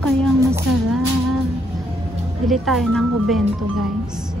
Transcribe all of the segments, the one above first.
kayang masarap? Bili tayo ng ubento, guys.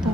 Ito.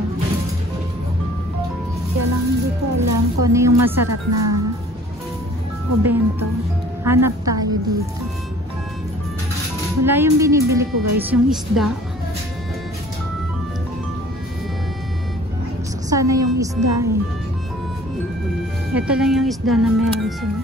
Kaya lang hindi ko alam kung ano yung masarap na ubento. Hanap tayo dito. Wala yung binibili ko, guys, yung isda. Gusto ko sana yung isda eh. Ito lang yung isda na meron sila.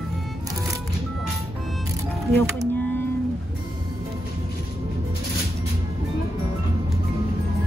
Ayoko niyan.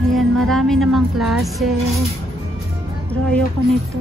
Ayan, marami namang klase. Pero ayoko nito.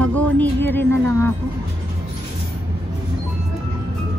Mag-onigiri na lang ako.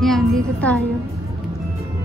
Ayan, dito tayo.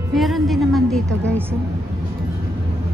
Meron din naman dito, guys. Oh.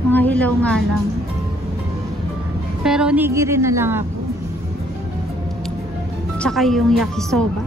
Mga hilaw nga lang. Pero onigiri na lang ako. Tsaka yung yakisoba.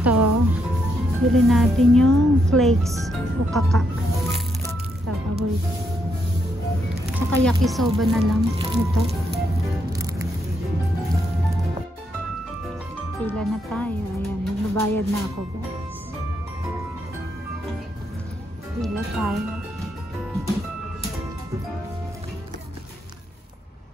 Ito. Bili natin yung flakes o kaka. Ito, paborito. Tsaka yakisoba na lang. Ito. Pila na tayo. Ayan, magbabayad na ako, guys. Pila tayo.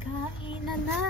Kain na na.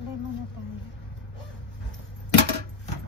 Sabay muna tayo.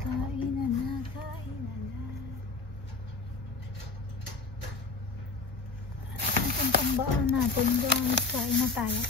Kain na na, kain na na. Ang pambaon natin, guys. Kain na tayo.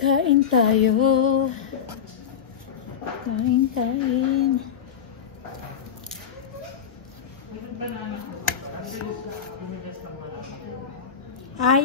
Kain tayo. Kain, kain.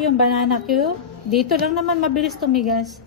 Yung banana Q. Dito lang naman mabilis tumigas.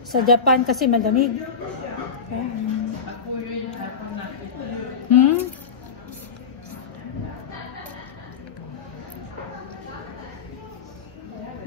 Sa Japan kasi malamig.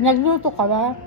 Nagluto ka ba?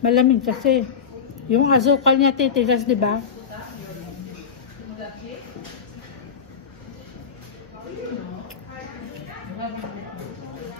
Malamig kasi. Yung asukal niya titigas, di ba?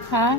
Ha?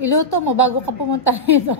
Iluto mo bago ka pumunta dito.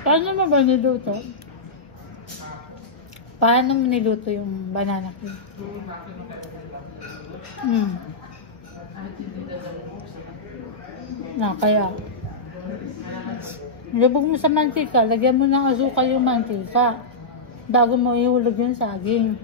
Paano mo ba niluto? Paano mo niluto yung banana cake? Kaya ilubog mo sa mantika, lagyan mo ng asukal yung mantika bago mo ihulog yung saging.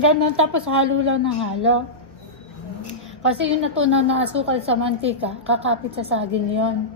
Ganun, tapos halo lang ng halo. Kasi yung natunaw na asukal sa mantika, kakapit sa saging yon.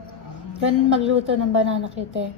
Ganun magluto ng banana cake.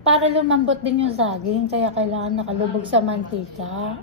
Para lumambot din yung saging, kaya kailangan nakalubog sa mantika.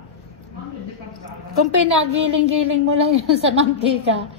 Kung pinagiling-giling mo lang yun sa mantika,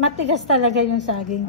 matigas talaga yung saging.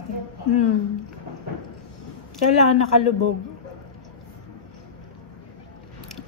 Kailangan nakalubog.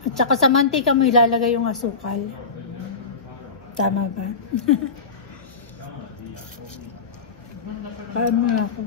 At saka sa mantika mo ilalagay yung asukal. Tama ba? Paano na ako?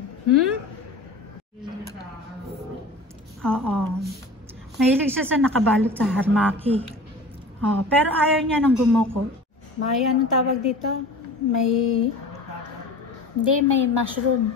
Oo. Mahilig siya sa nakabalot sa harmaki. Pero ayaw niya ng gumuko. May anong tawag dito? May mushroom.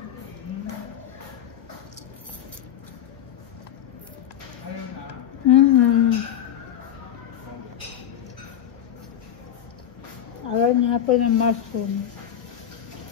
Ayaw niya po ng mushroom.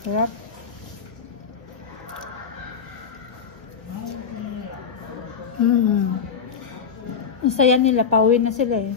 Sarap. Ang saya nila, pauwi na sila eh.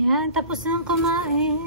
Yan, tapos na kumain.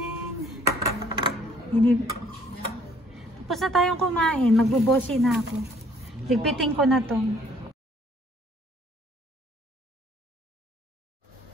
Tapos na tayong kumain. Magbubosi na ako. Ligpitin ko na to.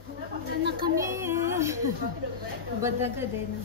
Punta na kami. Badaga din.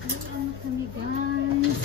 Punta na kami, guys.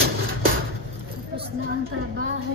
Tapos na ang trabaho.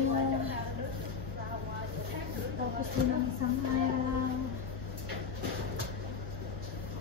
Tapos din ang isang araw.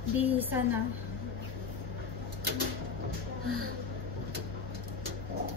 Bihisa na.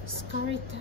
Scarita.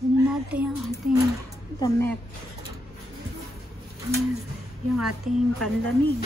Yun natin yung ating damit. Yung ating panlamig.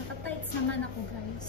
Naka-tights naman ako, guys.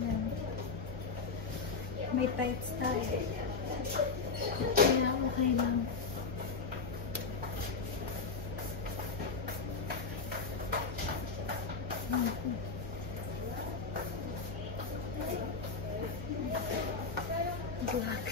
Ayan. May tights tayo. Kaya okay lang. Black.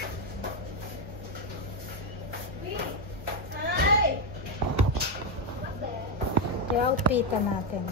I-outfitan natin.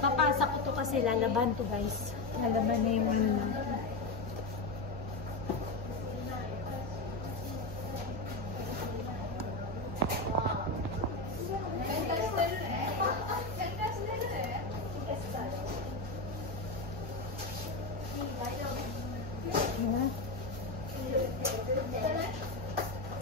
Papasa ko to kasi lalaban to, guys. Lalaban na yung ano natin.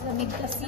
Lamig kasi.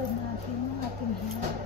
Load natin yung ating hair.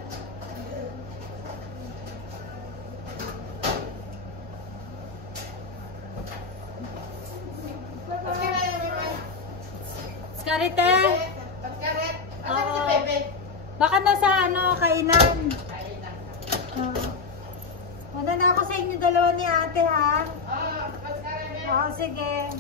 Scarita? Oo. Baka nasa ano, kainan. Wala na ako sa inyo dalawa ni ate, ha? Oo, sige.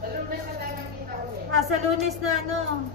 Sa Lunes na ano.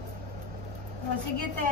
O, sige, te.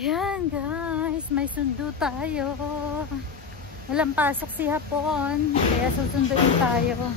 Yan, guys. May sundo tayo. Walang pasok si hapon. Kaya susunduin tayo.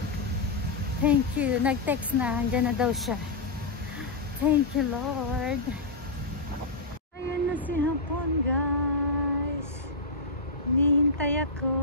Thank you. Nag-text na. Andiyan na daw siya. Thank you, Lord. Ayun na si hapon, guys. Hinihintay ako.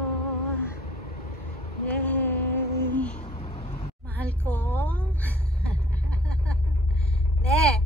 Yay! Mahal ko. Ne!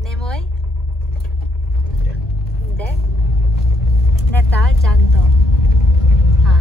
Nemoy? Hindi? Neta, Janto. Ha.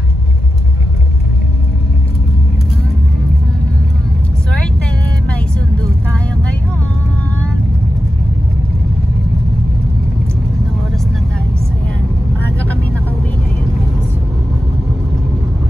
Swerte, may sundo tayo ngayon. Anong oras na, guys? Ayan. Maaga kami nakauwi ngayon, guys.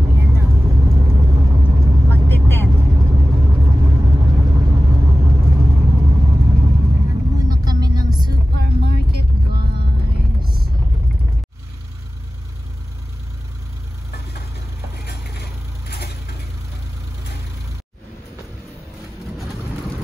Ayan na. Magti-10. Ayan muna kami ng supermarket, guys.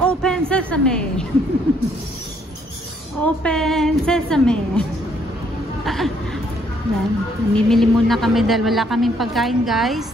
Open Sesame. Open Sesame. Namimili muna kami dahil wala kaming pagkain, guys.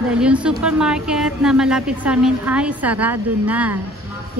Dahil yung supermarket na malapit sa amin ay sarado na.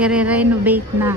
I-renovate na.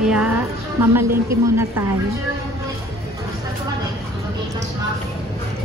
Kaya mamalengke muna tayo.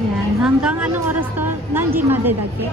Yan. Hanggang anong oras to? Nanji made dake.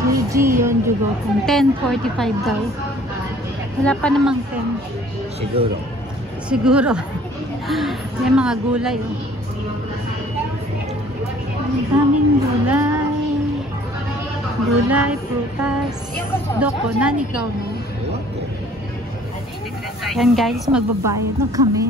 GG yun, Jugo. 10:45 daw. Wala pa namang 10. Siguro. Siguro. May mga gulay, oh. Ang daming gulay. Gulay, prutas. Doko, nanikaw, no? Yan, guys, magbabayad na kami.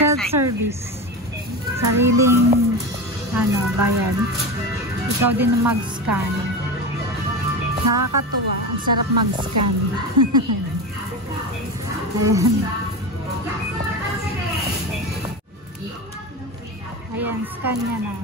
Self-service. Sariling, bayad. Ikaw din na mag-scan. Nakakatuwa. Ang sarap mag-scan. Ayan, scan niya na.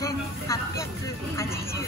1880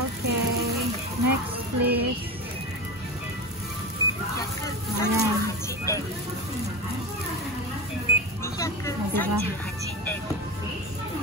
Okay. Next, please. Ayan. Diba?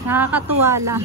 Nakakatuwa lang.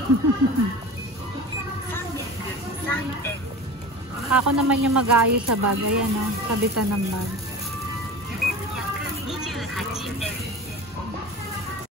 Ako naman yung mag-aayos sa bag. Ayan o, kabitan ng bag.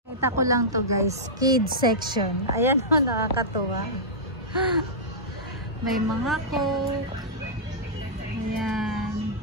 Kita ko lang to guys, kids section. Ayan o, nakakatuwa. May mga Coke. Ayan.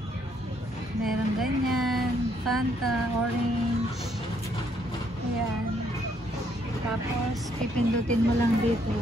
Meron ganyan. Fanta, orange. Ayan. Tapos, pipindutin mo lang dito.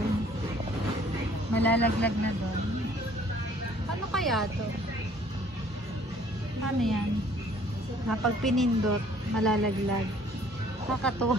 Malalaglag na doon. Ano kaya to? Ano yan? Kapag pinindot, malalaglag. Nakakatuwa.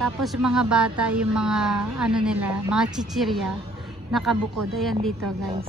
Tapos yung mga bata, yung mga ano nila, mga chichirya, nakabukod. Ayan dito guys.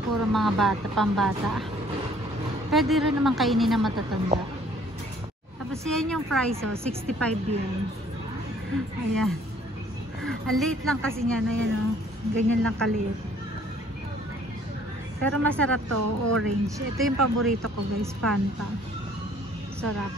Puro mga bata, pambata. Pwede rin naman kainin na matatanda. Tapos yan yung price, oh, 65 yen. Ayan. Ang liit lang kasi niya. Ayan, oh. Ganyan lang kaliit. Pero masarap to, orange. Ito yung paborito ko guys, Fanta. Sarap.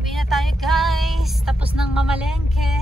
Uwi na tayo guys. Tapos ng mamalengke.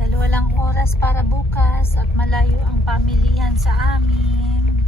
2 lang oras para bukas at malayo ang pamilihan sa amin.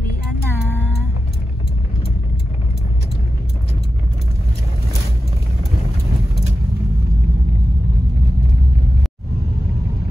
Uwian na.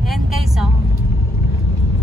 Ayan guys, oh.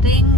Ito yung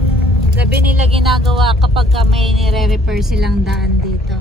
gabi nila ginagawa kapag may nire-repair silang daan dito.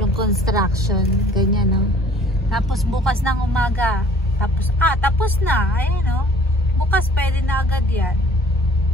Yung construction, ganyan, no? Tapos bukas ng umaga, tapos na, ayun, no? Bukas pwede na agad yan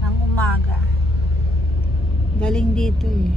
ng umaga. Galing dito eh.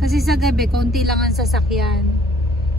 Kasi sa gabi konti lang ang sasakyan,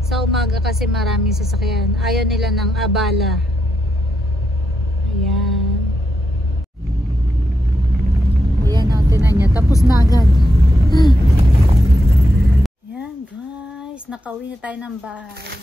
sa umaga kasi maraming sasakyan. Ayaw nila ng abala. Ayan, ayan, tinan nyo, tapos na agad. Ayan guys, nakauwi na tayo ng bahay.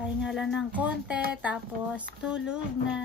Pahinga lang ng konti, tapos tulog na.